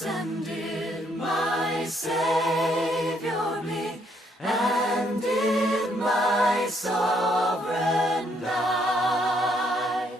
cross, and did my Savior bleed, and did my sovereign die?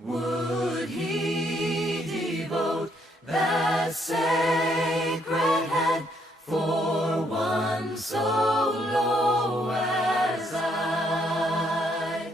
Would he devote that sacred head for one so low as I?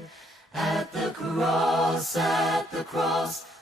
At the cross,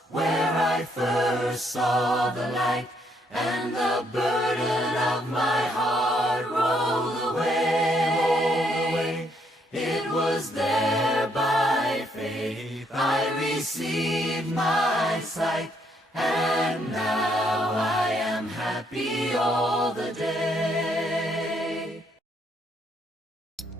where I first saw the light, and the burden of my heart rolled away. It was there by faith I received my sight, and now I am happy all the day.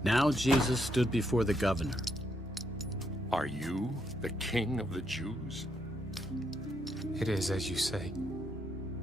Now Jesus stood before the governor. Are you the king of the Jews? It is as you say.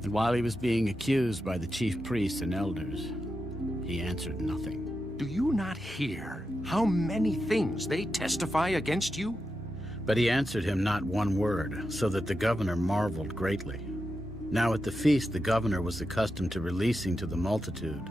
And while he was being accused by the chief priests and elders, he answered nothing. Do you not hear how many things they testify against you? But he answered him not one word, so that the governor marveled greatly. Now at the feast the governor was accustomed to releasing to the multitude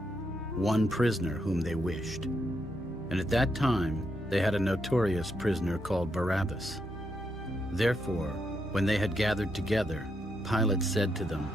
one prisoner whom they wished. And at that time they had a notorious prisoner called Barabbas. Therefore, when they had gathered together, Pilate said to them,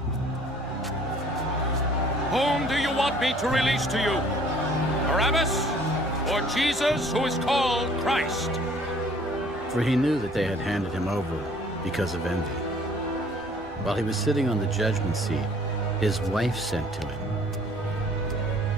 Whom do you want me to release to you? Barabbas or Jesus, who is called Christ? For he knew that they had handed him over because of envy. While he was sitting on the judgment seat, his wife said to him,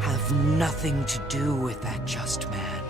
Have nothing to do with that just man,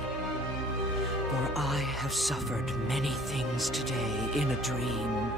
for I have suffered many things today in a dream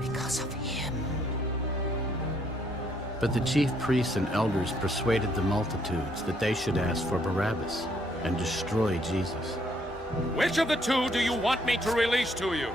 because of him. But the chief priests and elders persuaded the multitudes that they should ask for Barabbas and destroy Jesus. Which of the two do you want me to release to you?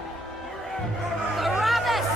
Barabbas!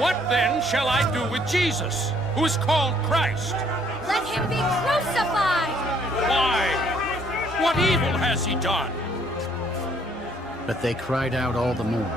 What then shall I do with Jesus, who is called Christ? Let him be crucified! Why? What evil has he done? But they cried out all the more.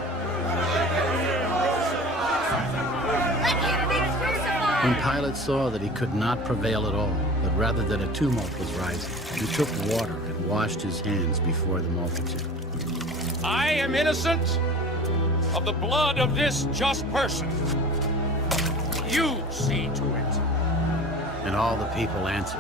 Let him be crucified! When Pilate saw that he could not prevail at all, but rather that a tumult was rising, he took water and washed his hands before the multitude. I am innocent of the blood of this just person. You see to it. And all the people answered,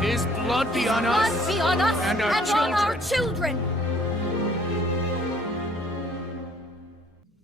His blood be on Blood us be on us and our on children. our children!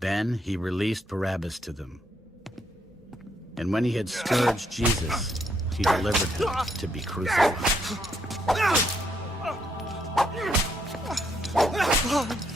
Then he released Barabbas to them. And when he had scourged Jesus, he delivered him to be crucified.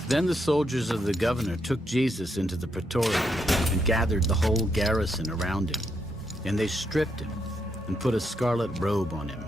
Then the soldiers of the governor took Jesus into the praetorium and gathered the whole garrison around him. And they stripped him and put a scarlet robe on him.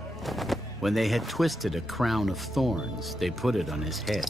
When they had twisted a crown of thorns, they put it on his head,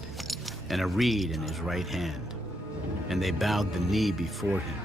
and a reed in his right hand. And they bowed the knee before him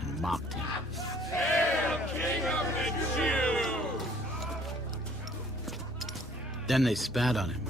and mocked him. Hail, King of the Jews! Then they spat on him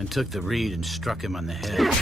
and took the reed and struck him on the head.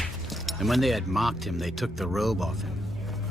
And when they had mocked him, they took the robe off him,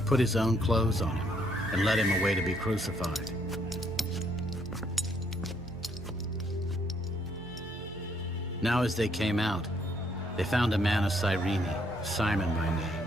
put his own clothes on him, and led him away to be crucified. Now as they came out, they found a man of Cyrene, Simon by name.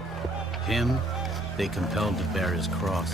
Him they compelled to bear his cross.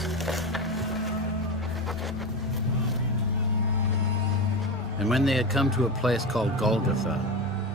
And when they had come to a place called Golgotha,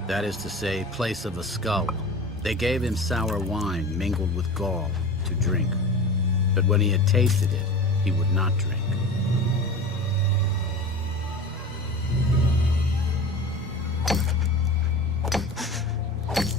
that is to say, place of a skull, they gave him sour wine mingled with gall to drink. But when he had tasted it, he would not drink.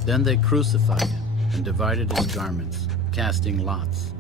Then they crucified him and divided his garments, casting lots,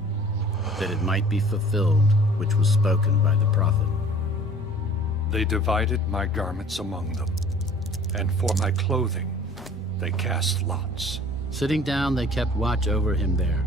that it might be fulfilled which was spoken by the prophet. They divided my garments among them, and for my clothing they cast lots. Sitting down, they kept watch over him there,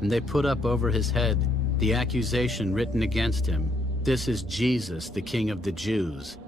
and they put up over his head the accusation written against him, "This is Jesus, the King of the Jews."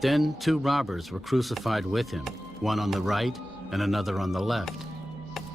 Then 2 robbers were crucified with him, one on the right and another on the left.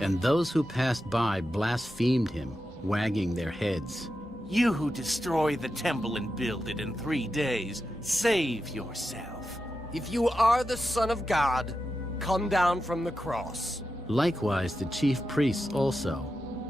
And those who passed by blasphemed him, wagging their heads, You who destroy the temple and build it in 3 days, save yourself. If you are the Son of God, come down from the cross. Likewise, the chief priests also,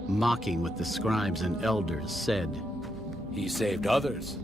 mocking with the scribes and elders, said, He saved others.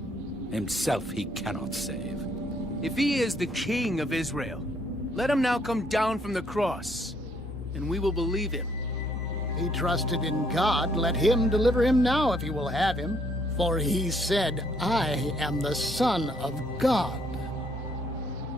Himself he cannot save. If he is the king of Israel, let him now come down from the cross, and we will believe him. He trusted in God. Let him deliver him now if he will have him. For he said, I am the Son of God.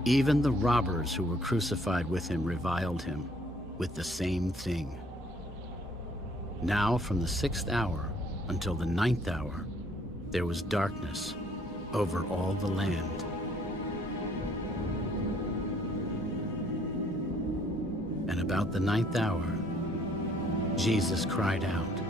Even the robbers who were crucified with him reviled him with the same thing. Now from the 6th hour until the 9th hour, there was darkness over all the land. And about the 9th hour, Jesus cried out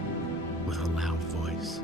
with a loud voice,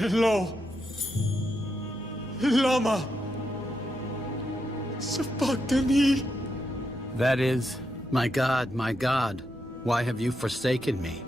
Elo, lama sabachthani. That is, my God, why have you forsaken me?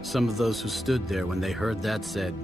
Some of those who stood there when they heard that said,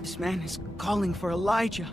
This man is calling for Elijah.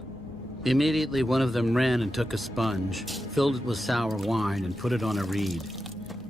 Immediately one of them ran and took a sponge, filled it with sour wine, and put it on a reed,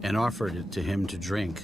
and offered it to him to drink.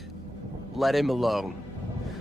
Let him alone.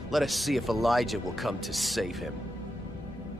Let us see if Elijah will come to save him.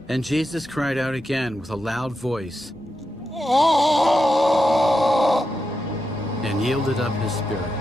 And Jesus cried out again with a loud voice, and yielded up his spirit.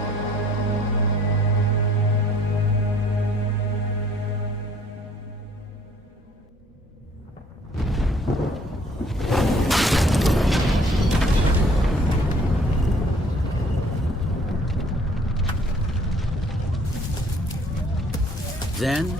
Then,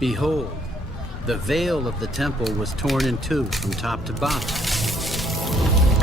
behold, the veil of the temple was torn in two from top to bottom.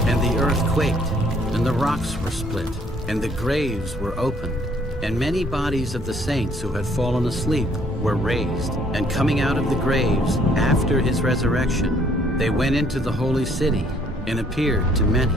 And the earth quaked, and the rocks were split, and the graves were opened. And many bodies of the saints who had fallen asleep were raised. And coming out of the graves after his resurrection, they went into the holy city and appeared to many.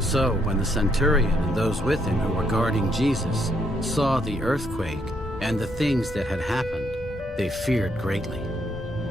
So when the centurion and those with him who were guarding Jesus saw the earthquake and the things that had happened, they feared greatly.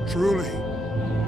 Truly,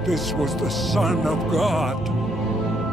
this was the Son of God.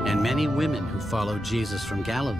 And many women who followed Jesus from Galilee,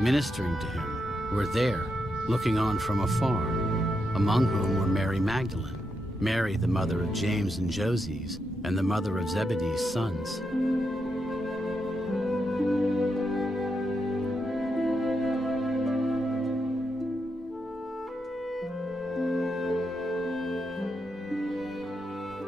ministering to him, were there, looking on from afar, among whom were Mary Magdalene, Mary the mother of James and Joses, and the mother of Zebedee's sons.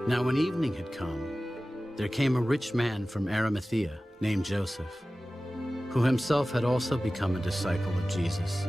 Now when evening had come, there came a rich man from Arimathea named Joseph, who himself had also become a disciple of Jesus.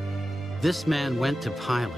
This man went to Pilate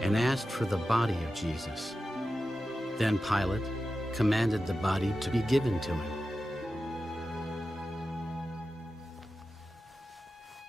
and asked for the body of Jesus. Then Pilate commanded the body to be given to him.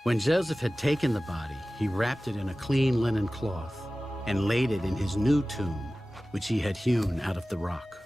When Joseph had taken the body, he wrapped it in a clean linen cloth and laid it in his new tomb, which he had hewn out of the rock.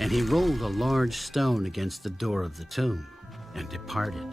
And he rolled a large stone against the door of the tomb and departed.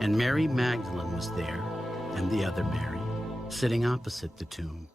And Mary Magdalene was there, and the other Mary, sitting opposite the tomb.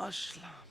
Muslim.